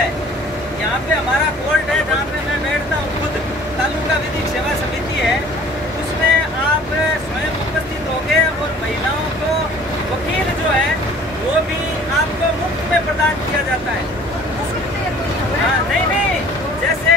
है। यहाँ पे हमारा कोर्ट है जहाँ पे मैं बैठता हूँ खुद, तालुका विधिक सेवा समिति है, उसमें आप स्वयं उपस्थित होंगे और महिलाओं को वकील जो है वो भी आपको मुफ्त में प्रदान किया जाता है। हाँ, नहीं, जैसे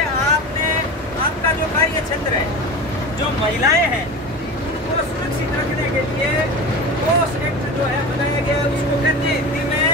आपका जो कार्य क्षेत्र है, जो महिलाएं हैं उनको सुरक्षित रखने के लिए पोस्ट एक्ट जो है बनाया गया है, उसको कहते हैं हिंदी में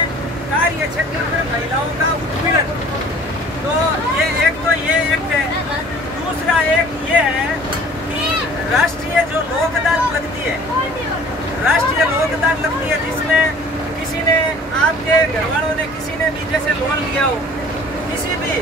कार्य क्षेत्र में महिलाओं का उत्पीड़न। तो ये एक्ट है। दूसरा एक ये है कि राष्ट्रीय जो लोक अदालत लगती है, राष्ट्रीय लोक अदालत लगती है जिसमें किसी ने, आपके घर वालों ने किसी ने भी जैसे लोन लिया हो, किसी भी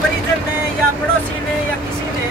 परिजन ने या पड़ोसी ने या किसी ने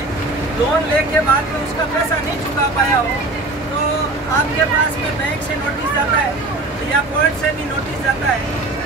लोन लेके बाद में उसका पैसा नहीं चुका पाया हो, तो आपके पास में बैंक से नोटिस जाता है या कोर्ट से भी नोटिस जाता है।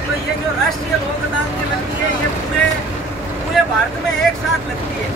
तो ये जो राष्ट्रीय लोक अदालत लगती है ये पूरे भारत में एक साथ लगती है,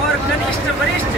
और कनिष्ठ, वरिष्ठ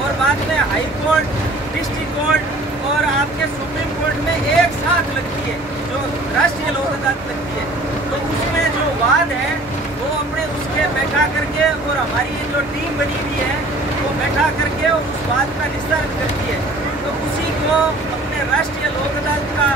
और बाद में हाई कोर्ट, डिस्ट्रिक्ट कोर्ट और आपके सुप्रीम कोर्ट में एक साथ लगती है जो राष्ट्रीय लोक अदालत लगती है। तो उसमें जो वाद है वो अपने उसके बैठा करके, और हमारी ये जो टीम बनी हुई है वो बैठा करके और उस बात का निस्तारण करती है। तो उसी को अपने राष्ट्रीय लोक अदालत का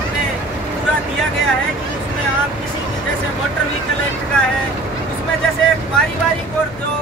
अपने पूरा दिया गया है कि उसमें आप किसी जैसे मोटर व्हीकल एक्ट का है, उसमें जैसे पारिवारिक और जो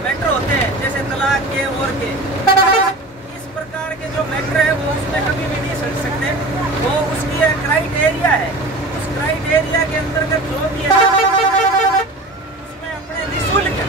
मैटर होते हैं जैसे तलाक के और के, इस प्रकार के जो मैटर है वो उसमें कभी भी नहीं सड़ सकते। वो उसकी एक क्राइटेरिया है, उस क्राइटेरिया के अंतर्गत जो भी है उसमें अपने निःशुल्क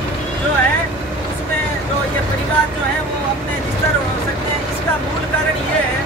जो है उसमें जो ये परिवार जो है वो अपने निस्तारण हो सकते हैं। इसका मूल कारण ये है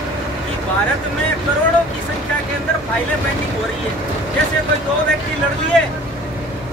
कि भारत में करोड़ों की संख्या के अंदर फाइलें पेंडिंग हो रही है। जैसे कोई दो व्यक्ति लड़ लिए,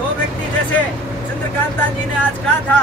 दो व्यक्ति जैसे चंद्रकांता जी ने आज कहा था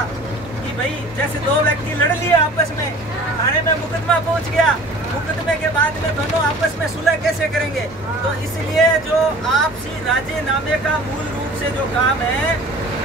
कि भाई जैसे दो व्यक्ति लड़ लिए आपस में, थाने में मुकदमा पहुंच गया, मुकदमे के बाद में दोनों आपस में सुलह कैसे करेंगे। तो इसलिए जो आपसी राजीनामे का मूल रूप से जो काम है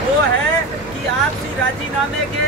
वो है कि आपसी राजीनामे के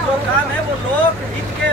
जो काम है वो लोक हित के,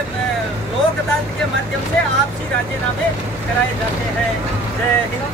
लोक अदालत के माध्यम से आपसी राजीनामे कराए जाते हैं। जय हिंद।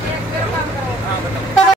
हाँ, बताओ।